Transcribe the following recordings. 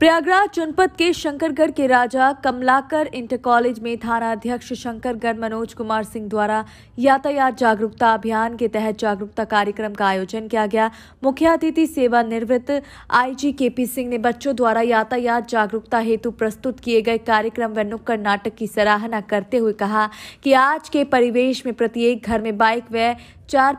प्रयागराज जनपद के शंकरगढ़ के राजा कमलाकर इंटर कॉलेज में थाना अध्यक्ष शंकरगढ़ मनोज कुमार सिंह द्वारा यातायात जागरूकता अभियान के तहत जागरूकता कार्यक्रम का आयोजन किया गया। मुख्य अतिथि सेवानिवृत्त आईजी केपी सिंह ने बच्चों द्वारा यातायात जागरूकता हेतु प्रस्तुत किए गए कार्यक्रम व नुक्कड़ नाटक की सराहना करते हुए कहा कि आज के परिवेश में प्रत्येक घर में बाइक व 4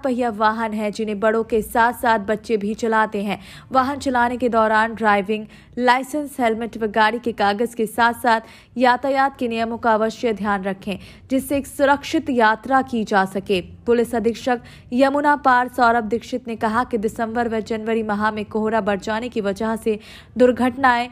पहिया वाहन है, जिन्हें बड़ों के साथ साथ बच्चे भी चलाते हैं। वाहन चलाने के दौरान ड्राइविंग लाइसेंस, हेलमेट व गाड़ी के कागज के साथ साथ यातायात के नियमों का अवश्य ध्यान रखें, जिससे एक सुरक्षित यात्रा की जा सके। पुलिस अधीक्षक यमुना पार सौरभ दीक्षित ने कहा कि दिसंबर व जनवरी माह में कोहरा बढ़ जाने की वजह से दुर्घटनाएं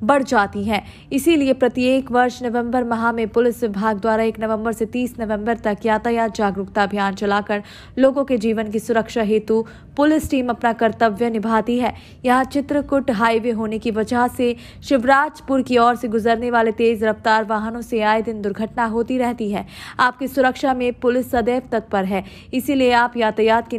बढ़ जाती हैं। इसीलिए प्रत्येक वर्ष नवंबर माह में पुलिस विभाग द्वारा 1 नवंबर से 30 नवंबर तक यातायात जागरूकता अभियान चलाकर लोगों के जीवन की सुरक्षा हेतु पुलिस टीम अपना कर्तव्य निभाती है। यहाँ चित्रकूट हाईवे होने की वजह से शिवराजपुर की ओर से गुजरने वाले तेज रफ्तार वाहनों से आए दिन दुर्घटना होती रहती है। आपकी सुरक्षा में पुलिस सदैव तत्पर है, इसीलिए आप यातायात के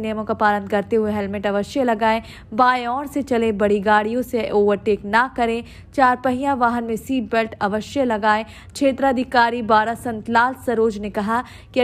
नियमों का पालन करते हुए हेलमेट अवश्य लगाएं, बाएं ओर से चले, बड़ी गाड़ियों से ओवरटेक ना करें, 4 पहिया वाहन में सीट बेल्ट अवश्य लगाएं। क्षेत्राधिकारी 12 संतलाल सरोज ने कहा कि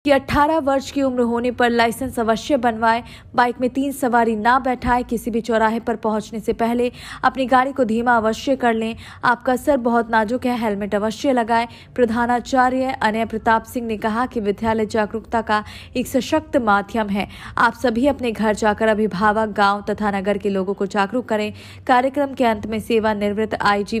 18 वर्ष की उम्र होने पर लाइसेंस अवश्य बनवाएं, बाइक में 3 सवारी ना बैठाएं, किसी भी चौराहे पर पहुंचने से पहले अपनी गाड़ी को धीमा अवश्य कर लें, आपका सर बहुत नाजुक है, हेलमेट अवश्य लगाएं। प्रधानाचार्य अनय प्रताप सिंह ने कहा कि विद्यालय जागरूकता का एक सशक्त माध्यम है। आप सभी अपने घर जाकर अभिभावक, गाँव तथा नगर के लोगों को जागरूक करें। कार्यक्रम के अंत में सेवानिवृत्त आईजी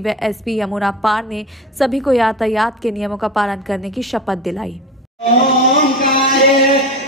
व एसपी यमुना पार ने सभी को यातायात के नियमों का पालन करने की शपथ दिलाई।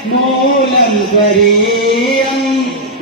मूलम स्वरीयं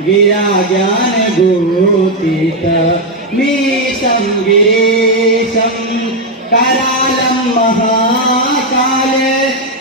गिराज्ञान भूतित मीशं गिरीशं करालं महाकाल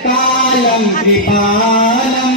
कालं कृपालं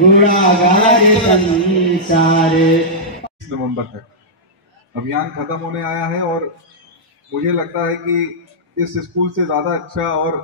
गुणागार संसार। 30 नवंबर तक अभियान खत्म होने आया है और मुझे लगता है कि इस स्कूल से ज़्यादा अच्छा और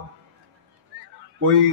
कोई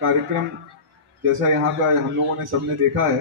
कार्यक्रम जैसा यहाँ का हम लोगों ने सबने देखा है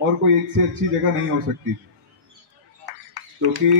और कोई एक से अच्छी जगह नहीं हो सकती, क्योंकि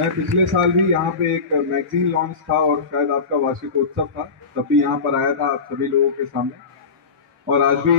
मैं पिछले साल भी यहाँ पे एक मैगजीन लॉन्च था और शायद आपका वार्षिकोत्सव था, तब भी यहाँ पर आया था आप सभी लोगों के सामने। और आज भी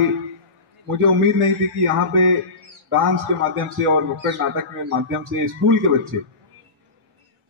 मुझे उम्मीद नहीं थी कि यहाँ पे डांस के माध्यम से और नुक्कड़ नाटक के माध्यम से स्कूल के बच्चे,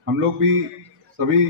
हम लोग भी सभी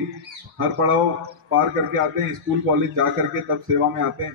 हर पड़ाव पार करके आते हैं, स्कूल कॉलेज जा करके तब सेवा में आते हैं।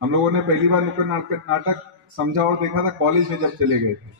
हम लोगों ने पहली बार नुक्कड़ नाटक समझा और देखा था कॉलेज में जब चले गए थे।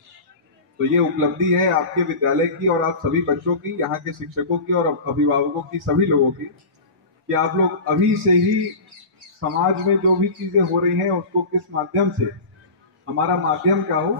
तो ये उपलब्धि है आपके विद्यालय की और आप सभी बच्चों की, यहाँ के शिक्षकों की और अभिभावकों की, सभी लोगों की, कि आप लोग अभी से ही समाज में जो भी चीजें हो रही हैं उसको किस माध्यम से, हमारा माध्यम क्या हो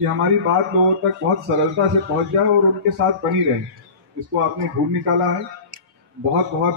कि हमारी बात लोगों तक बहुत सरलता से पहुंच जाए और उनके साथ बनी रहे। इसको आपने ढूंढ निकाला है। बहुत बहुत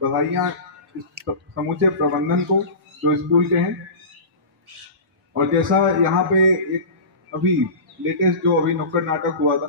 बधाइयाँ इस समूचे प्रबंधन को जो स्कूल के हैं। और जैसा यहाँ पे एक अभी लेटेस्ट जो अभी नुक्कड़ नाटक हुआ था,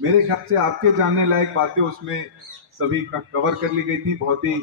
मेरे ख्याल से आपके जानने लायक बातें उसमें सभी कवर कर ली गई थी बहुत ही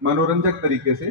मनोरंजक तरीके से।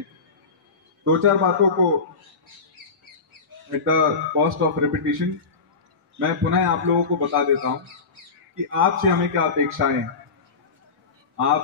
2-4 बातों को at the cost of repetition मैं पुनः आप लोगों को बता देता हूं कि आपसे हमें क्या अपेक्षाएं हैं। आप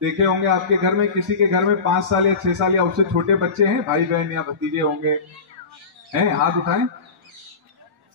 देखे होंगे आपके घर में, किसी के घर में 5 साल या 6 साल या उससे छोटे बच्चे हैं, भाई बहन या भतीजे होंगे, हैं? हाथ उठाएं।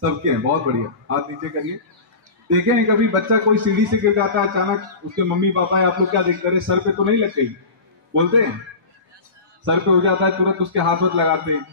सबके हैं, बहुत बढ़िया, हाथ नीचे करिए। देखे हैं कभी बच्चा कोई सीढ़ी से गिर जाता है अचानक, उसके मम्मी पापा आप लोग क्या देखते रहे, सर पे तो नहीं लग गई, बोलते हैं सर पे हो जाता है, तुरंत उसके हाथ वत लगाते हैं।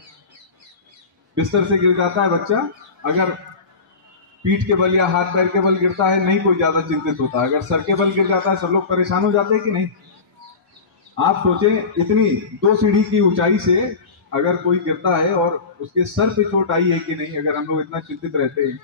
बिस्तर से गिर जाता है बच्चा, अगर पीठ के बल या हाथ पैर के बल गिरता है नहीं कोई ज्यादा चिंतित होता, अगर सर के बल गिर जाता है सब लोग परेशान हो जाते हैं कि नहीं। आप सोचें इतनी 2 सीढ़ी की ऊंचाई से अगर कोई गिरता है और उसके सर पे चोट आई है कि नहीं, अगर हम लोग इतना चिंतित रहते हैं।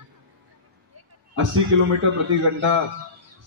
80 किलोमीटर प्रति घंटा,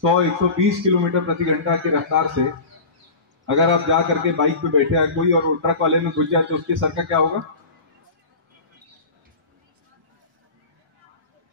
100-120 किलोमीटर प्रति घंटा की रफ्तार से अगर आप जा करके बाइक पे बैठे हैं कोई और ट्रक वाले में घुस जाए तो उसके सर का क्या होगा।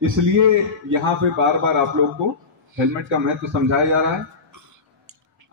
इसलिए यहाँ पे बार बार आप लोग को हेलमेट का महत्व समझाया जा रहा है।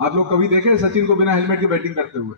आप लोग कभी देखे सचिन को बिना हेलमेट के बैटिंग करते हुए?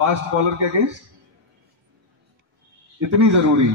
फास्ट फॉलोअर के अगेंस्ट इतनी जरूरी है।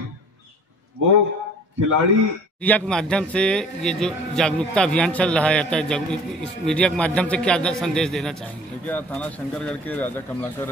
वो खिलाड़ी मीडिया के माध्यम से ये जो जागरूकता अभियान चल रहा है, इस मीडिया के माध्यम से क्या संदेश देना चाहेंगे? देखिए, थाना शंकरगढ़ के राजा कमलाकर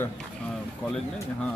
कॉलेज में यहाँ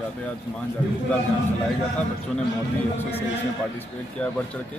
यातायात महान जागरूकता अभियान चलाया गया था। बच्चों ने बहुत ही अच्छे से इसमें पार्टिसिपेट किया, बढ़ चढ़ के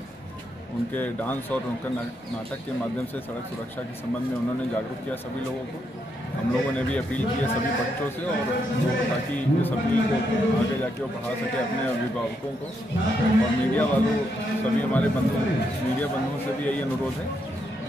उनके डांस और नुक्कड़ नाटक के माध्यम से सड़क सुरक्षा के संबंध में उन्होंने जागरूक किया सभी लोगों को। हम लोगों ने भी अपील की है सभी बच्चों से, और ताकि इस अपील को आगे जाके वो बढ़ा सके अपने अभिभावकों को। और मीडिया वालों, सभी हमारे मीडिया बंधुओं से भी यही अनुरोध है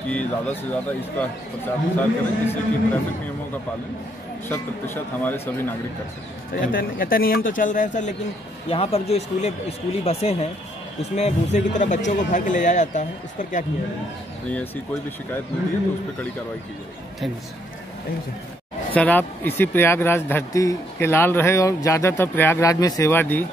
कि ज़्यादा से ज़्यादा इसका प्रचार प्रसार करें, जिससे कि ट्रैफिक नियमों का पालन 100% हमारे सभी नागरिक कर सकें। यातायात नियम तो चल रहे हैं सर, लेकिन यहाँ पर जो स्कूली बसें हैं उसमें भूसे की तरह बच्चों को भर के ले जाया जाता है, उस पर क्या किया जाए? नहीं, ऐसी कोई भी शिकायत मिलती है तो उस पर कड़ी कार्रवाई की जाएगी। Thank you sir. सर, आप इसी प्रयागराज धरती के लाल रहे और ज़्यादातर प्रयागराज में सेवा दी,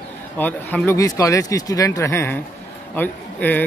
और हम लोग भी इस कॉलेज के स्टूडेंट रहे हैं, और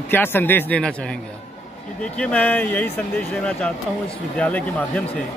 क्या संदेश देना चाहेंगे आप? कि देखिए, मैं यही संदेश देना चाहता हूँ इस विद्यालय के माध्यम से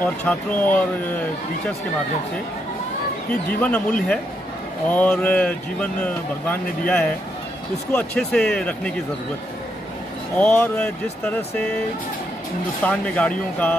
और छात्रों और टीचर्स के माध्यम से कि जीवन अमूल्य है और जीवन भगवान ने दिया है, उसको अच्छे से रखने की ज़रूरत है। और जिस तरह से हिंदुस्तान में गाड़ियों का,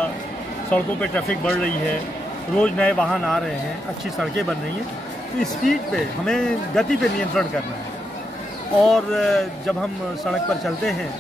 सड़कों पे ट्रैफिक बढ़ रही है, रोज़ नए वाहन आ रहे हैं, अच्छी सड़कें बन रही हैं, तो स्पीड पे हमें गति पे नियंत्रण करना है। और जब हम सड़क पर चलते हैं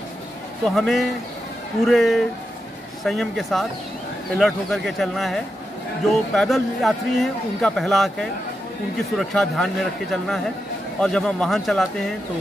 तो हमें पूरे संयम के साथ अलर्ट होकर के चलना है। जो पैदल यात्री हैं उनका पहला हक है, उनकी सुरक्षा ध्यान में रख के चलना है। और जब हम वाहन चलाते हैं तो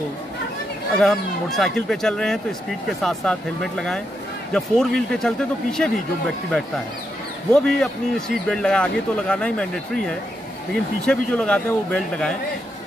अगर हम मोटरसाइकिल पे चल रहे हैं तो स्पीड के साथ साथ हेलमेट लगाएं। जब 4 व्हील पे चलते हैं तो पीछे भी जो व्यक्ति बैठता है वो भी अपनी सीट बेल्ट लगाए। आगे तो लगाना ही मैंडेटरी है, लेकिन पीछे भी जो लगाते हैं वो बेल्ट लगाएं।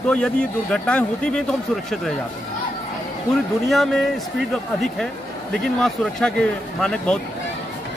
तो यदि दुर्घटनाएं होती भी तो हम सुरक्षित रह जाते हैं। पूरी दुनिया में स्पीड अधिक है, लेकिन वहाँ सुरक्षा के मानक बहुत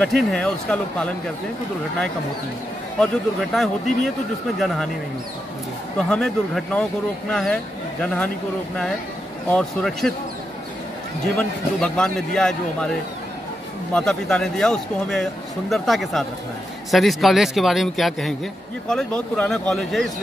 कठिन है और उसका लोग पालन करते हैं, तो दुर्घटनाएँ कम होती हैं। और जो दुर्घटनाएं होती भी हैं तो जिसमें जनहानि नहीं होती। तो हमें दुर्घटनाओं को रोकना है, जनहानि को रोकना है, और सुरक्षित जीवन जो भगवान ने दिया है, जो हमारे माता पिता ने दिया, उसको हमें सुंदरता के साथ रखना है। सर, इस कॉलेज के बारे में क्या कहेंगे? ये कॉलेज बहुत पुराना कॉलेज है। इस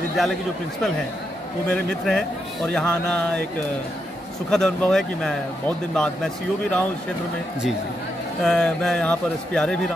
विद्यालय के जो प्रिंसिपल हैं वो मेरे मित्र हैं, और यहाँ आना एक सुखद अनुभव है कि मैं बहुत दिन बाद, मैं CO भी रहा हूँ इस क्षेत्र में। जी। मैं यहाँ पर SPRA भी रहा।